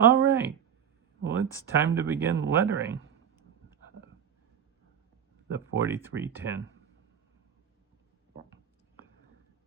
All right, well, it's time to begin lettering the 4310.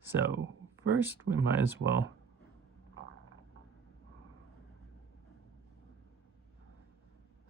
So first we might as well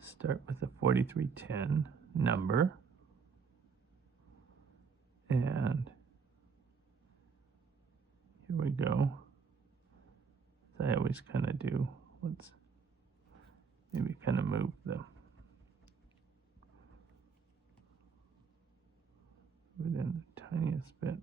start with the 4310 number, and here we go. As I always kind of do, let's maybe kind of move it in the tiniest bit.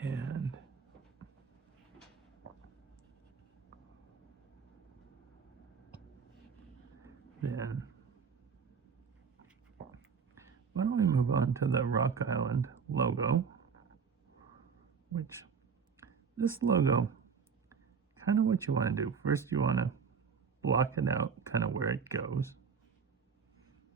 And then why don't we move on to the Rock Island logo, which this logo, kind of what you want to do. First you want to block it out kind of where it goes.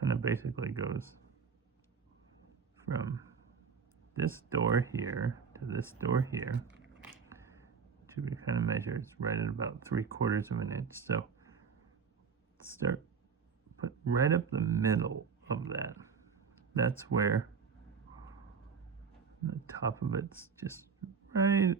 Kind of basically goes from this door here to this door here. To be kind of measure, it's right at about 3/4 of an inch. So start, put right up the middle of that. That's where the top of it's just right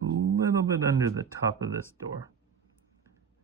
a little bit under the top of this door.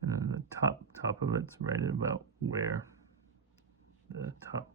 And then the top of it's right at about where the top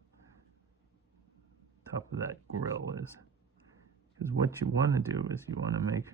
of that grill is. Because what you want to do is you want to make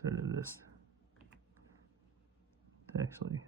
sort of this, actually,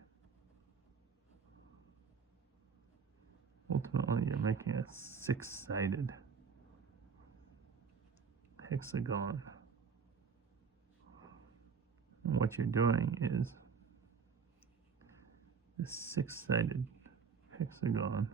ultimately you're making a 6-sided hexagon. And what you're doing is this 6-sided hexagon,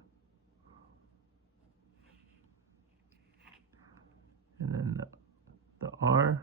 and then the R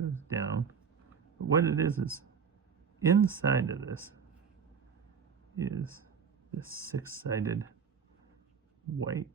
goes down. But what it is inside of this is this 6-sided white.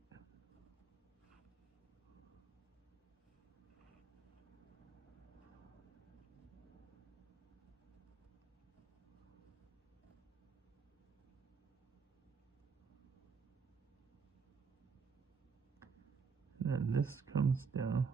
And this comes down,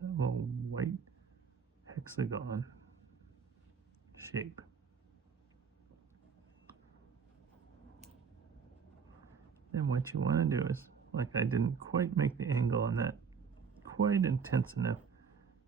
that little white hexagon shape. Then what you want to do is, like I didn't quite make the angle on that quite intense enough,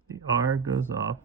the R goes off,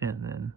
and then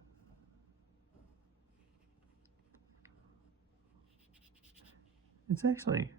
it's actually,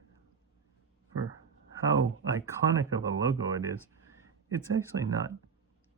for how iconic of a logo it is, it's actually not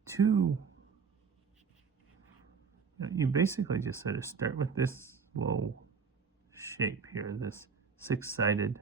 too, you basically just sort of start with this little shape here, this 6-sided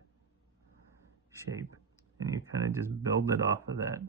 shape, and you kind of just build it off of that.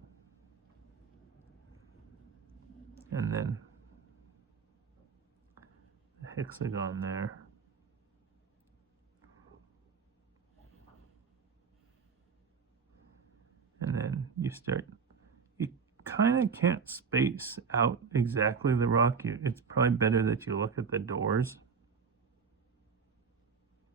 And then the hexagon there. And then you start, you kind of can't space out exactly the rock. It's probably better that you look at the doors,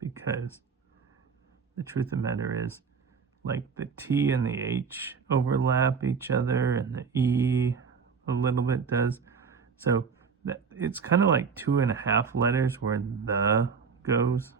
because the truth of the matter is, like, the T and the H overlap each other, and the E a little bit does. So that it's kind of like 2.5 letters where the goes.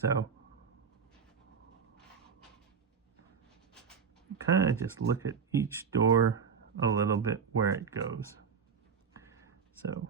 So kind of just look at each door a little bit where it goes. So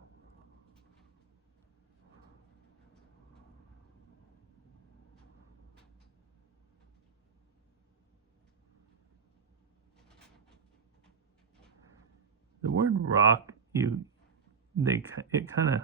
the word rock, it kind of,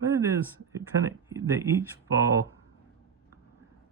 what it is, it kind of, they each fall.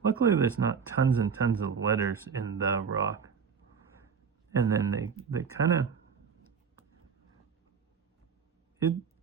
Luckily, there's not tons and tons of letters in the rock, and then they kind of,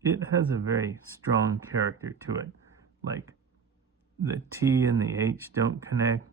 it has a very strong character to it. Like the T and the H don't connect.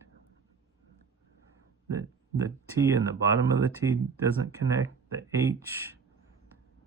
The T in the bottom of the T doesn't connect. The H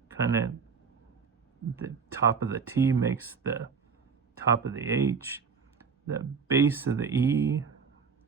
kind of, the top of the T makes the top of the H. The base of the E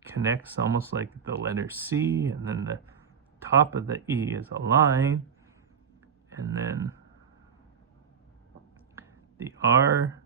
connects almost like the letter C, and then the top of the E is a line, and then the R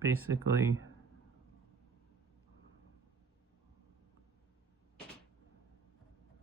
basically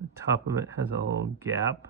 the top of it has a little gap,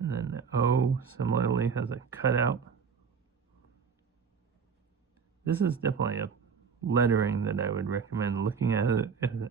and then the O similarly has a cutout. This is definitely a lettering that I would recommend looking at it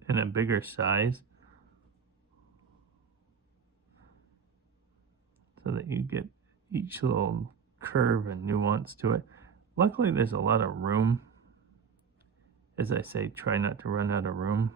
in a bigger size, so that you get each little curve and nuance to it. Luckily, there's a lot of room. As I say, try not to run out of room.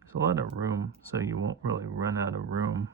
There's a lot of room, so you won't really run out of room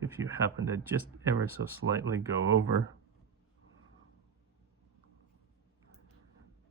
if you happen to just ever so slightly go over.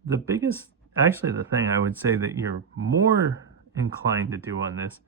The biggest, actually the thing I would say that you're more inclined to do on this,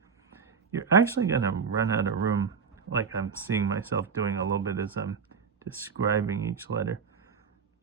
you're actually going to run out of room, like I'm seeing myself doing a little bit as I'm describing each letter.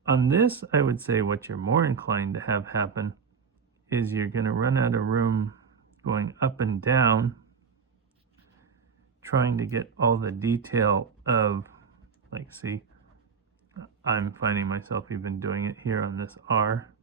On this, I would say what you're more inclined to have happen is you're going to run out of room going up and down, trying to get all the detail of, like, see, I'm finding myself even doing it here on this R.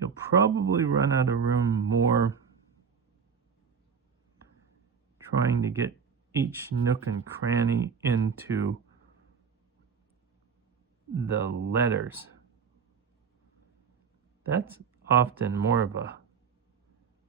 You'll probably run out of room more trying to get each nook and cranny into the letters. That's often more of a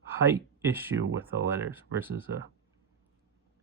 height issue with the letters versus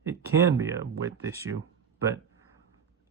it can be a width issue, but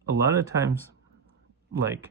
a lot of times, like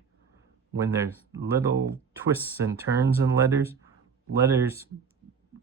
when there's little twists and turns in letters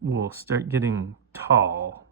will start getting tall.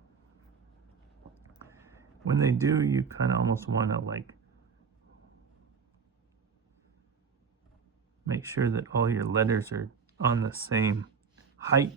When they do, you kind of almost want to like make sure that all your letters are on the same height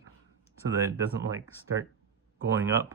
so that it doesn't like start going up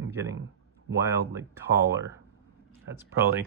and getting wildly taller. That's probably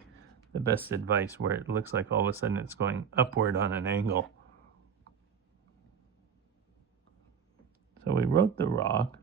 the best advice, where it looks like all of a sudden it's going upward on an angle. So we wrote the rock.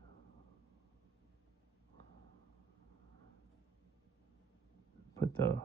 Put the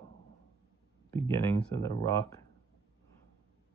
beginnings of the rock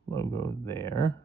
logo there.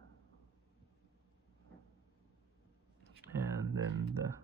And then the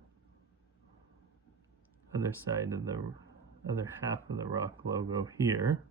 other side of the other half of the rock logo here.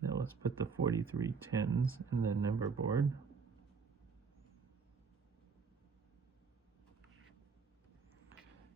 Now let's put the 4310s in the number board.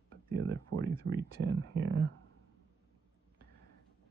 Put the other 4310 here.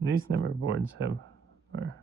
And these number boards are a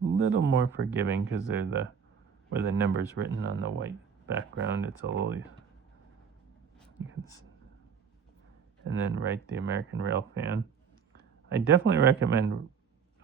little more forgiving because they're where the number's written on the white background. It's a little, you can see, and then write the American Rail fan. I definitely recommend,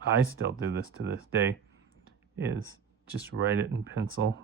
I still do this to this day, is just write it in pencil.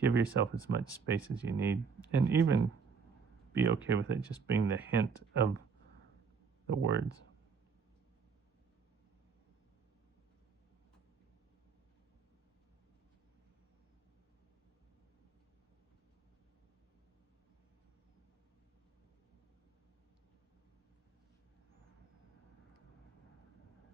Give yourself as much space as you need, and even be okay with it just being the hint of the words.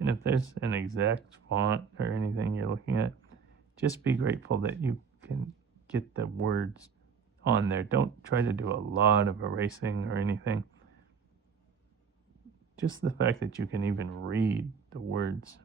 And if there's an exact font or anything you're looking at, just be grateful that you can get the words on there. Don't try to do a lot of erasing or anything. Just the fact that you can even read the words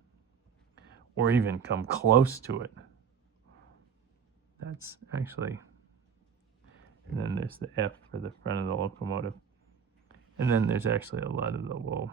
or even come close to it. That's actually, and then there's the F for the front of the locomotive. And then there's actually a lot of the little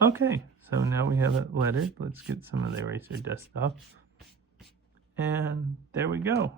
okay, so now we have it lettered. Let's get some of the eraser dust off. And there we go.